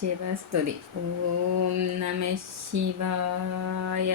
ശിവസ്തുതി. ഓം നമ ശിവായ.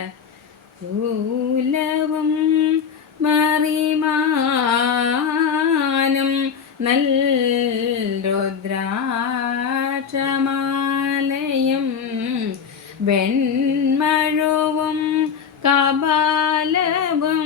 ശൂലവും മറിമാനും നൽരുദ്രാക്ഷമാലയും വെൺമഴുവും കപാലവും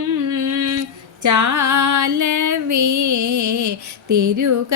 ചാലവേ തിരുകൈകളിലേന്തിടം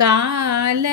കാലകാലാനിൻ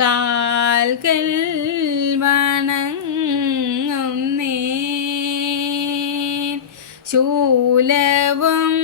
കാൽകൾ വണങ്ങുന്നേ. ശൂലവും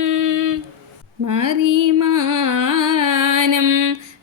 മറിമാനും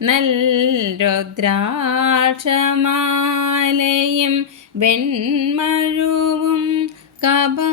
നൽരുദ്രാക്ഷമാലയും വെൺമഴുവും കപാലവും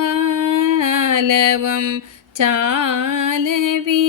ചാലവി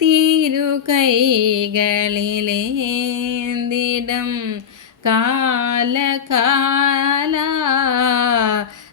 തിരുകൈകളിലേന്തിടം കാലകാല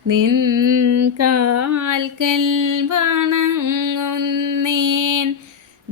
നിൻ കാൽക്കൽ വണങ്ങുന്നേൻ.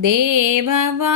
ദേവവാഹിനി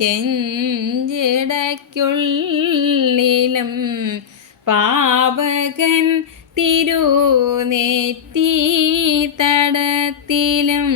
ചെഞ്ചിടയ്ക്കുള്ളിലും പാവകൻ തിരുനെറ്റി തടത്തിലും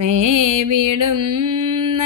മേവിടുന്ന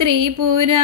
ത്രിപുരാന്തക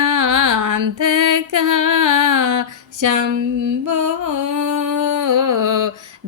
ശംഭോ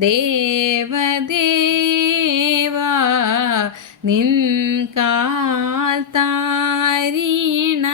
ദേവദേവാ നിൻ കാൽ താരീണ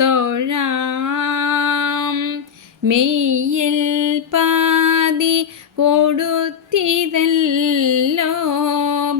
തൊഴാം. മെയ്യിൽ പാതി കൊടുത്തിതല്ലോ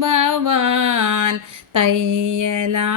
ഭവാൻ തയ്യലാളാം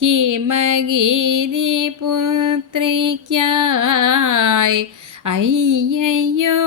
ഹിമഗിരി പുത്രിക്കായി. അയ്യയ്യോ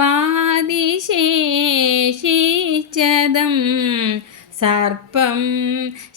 പാതി ശേഷിച്ചതും സർപ്പം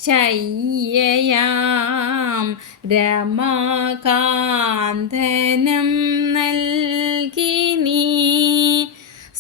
ശയ്യയാം രമാകാന്തനം നൽകി നീ.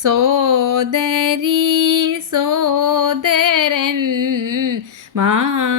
സോദരീ സോദരൻ മാരിവണ്ണം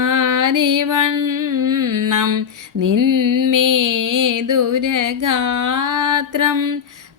നിന്മേതുരഗാത്രം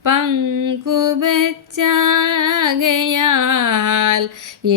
പങ്കുവച്ചാകയാൽ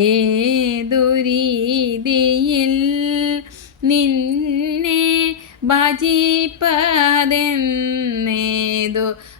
ഏതു രീതിയിൽ നിന്നെ ഭജിപ്പതെന്നേതു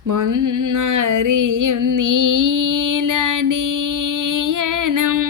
മുന്നറിയുന്നീലടിയനും.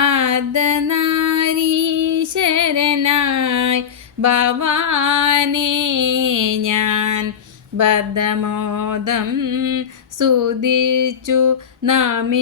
അർദ്ധനാരീശ്വരനായി ഭവാനെ ഞാൻ ബദ്ധമോദം സ്തുതിച്ചു നമിച്ചിടാം.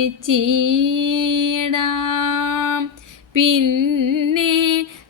പിന്നെ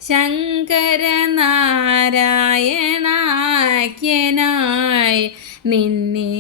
ശങ്കരനാരായണാഖ്യനായി നിന്നെ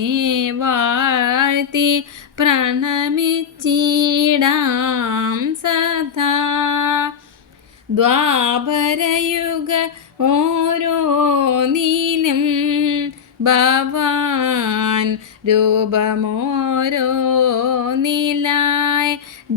വാഴ്ത്തി പ്രണമിച്ചിടാം സദാ. ദ്വാപരയുഗ ഓരോന്നിലും ഭവാൻ രൂപമോരോന്നിലായി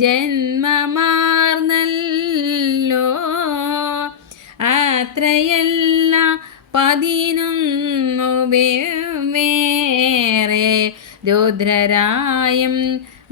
ജന്മമാർന്നല്ലോ. അത്രയല്ല 11 വെവ്വേറെ രുദ്രരായം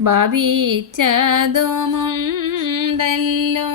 ഭവിച്ചതുമുണ്ടല്ലോ.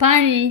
പഞ്ചഭക്തനായ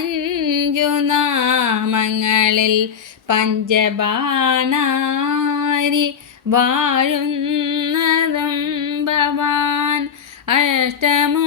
5 നാമങ്ങളിൽ പഞ്ചബാണാരി വാഴുന്നതും ഭവാൻ. അഷ്ടമൂർത്തിയായ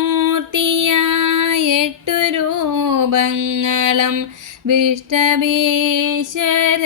8 രൂപങ്ങളും വിഷ്ണവേശ്വര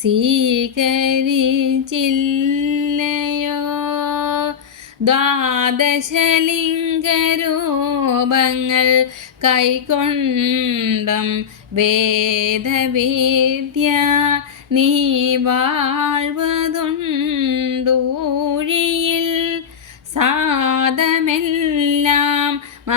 സ്വീകരിച്ചില്ലയോ. 12 ലിംഗരൂപങ്ങൾ കൈക്കൊണ്ടും വേദവേദ്യ നീ വാഴ്വതുണ്ടൂഴിയിൽ. സാദമെല്ലാം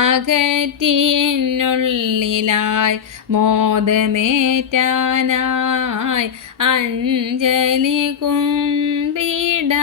അകറ്റിയെന്നുള്ളിലായി മോദമേറ്റാനായി അഞ്ജലി കുമ്പിടാം.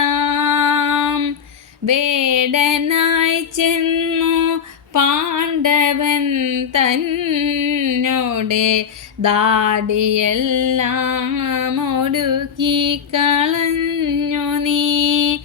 വേടനായി ചെന്നു പാണ്ഡവൻ തന്നോടെ ദാടിയെല്ലാം ഒടുക്കി കളഞ്ഞു നീ.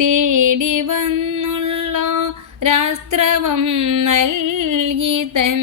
തേടി വന്നുള്ളോ രാസ്ത്രവം നൽകി തൻ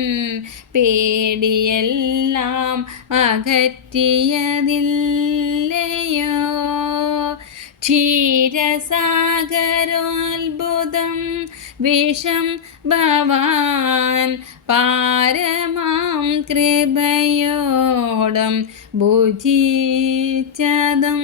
പേടിയെല്ലാം അകറ്റിയതില്ലയോ. ക്ഷീരസാഗരോത്ഭുതം വിഷം ഭവാൻ പാരമാം കൃപയോടം ഭുജിച്ചതും.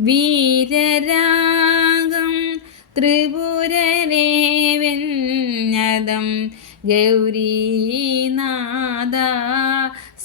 വീരരാഗം ത്രിപുരരെ വെഞ്ഞതും ഗൗരീനാഥ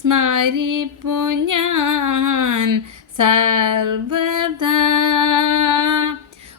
സ്മരിപ്പു ഞാൻ സർവദാ.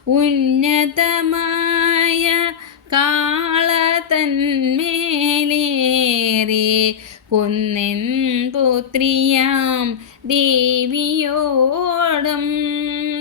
ഉന്നതമായ കാളതന്മേലേറി കുന്നിൻ പുത്രിയാം ദേവിയോടും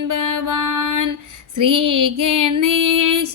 ഭവാൻ ശ്രീഗണേശ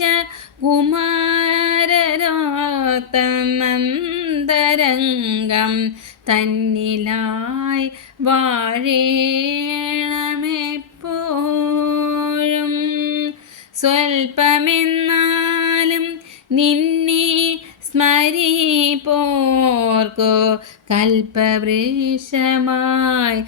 കുമാരരോത്തനന്തരംഗം തന്നിലായി വാഴേണമെപ്പോഴും. സ്വൽപ്പമെന്നാലും നിന്നെ സ്മരിപ്പോർക്കു കൽപ്പവൃക്ഷമായി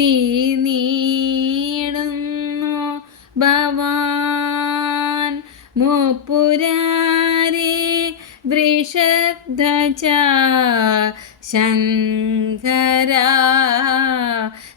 തീർന്നിടുന്നു ഭവാൻ. മുപ്പുരാരേ വൃഷധ്വജ ശങ്കര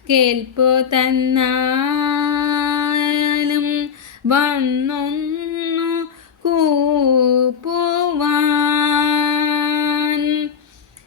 കേൾപ്പു തന്നാലും വന്നൊന്നു കൂപ്പുവാൻ.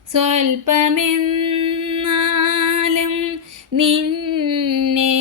സ്വൽപ്പമെന്നാലും നിന്നെ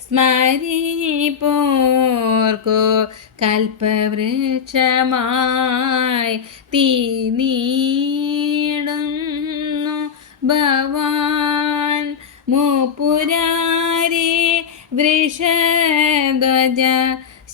സ്മരിപ്പോർക്കു കൽപ്പവൃക്ഷമായി തീർന്നിടുന്നു ഭവാൻ. മുപ്പുരാരേ വൃഷധ്വജ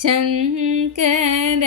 ശങ്കര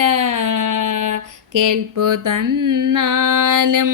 കേൾപ്പു തന്നാലും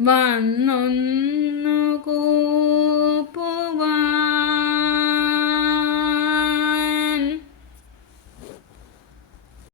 晚安。വന്നൊന്നു കൂപ്പുവാൻ.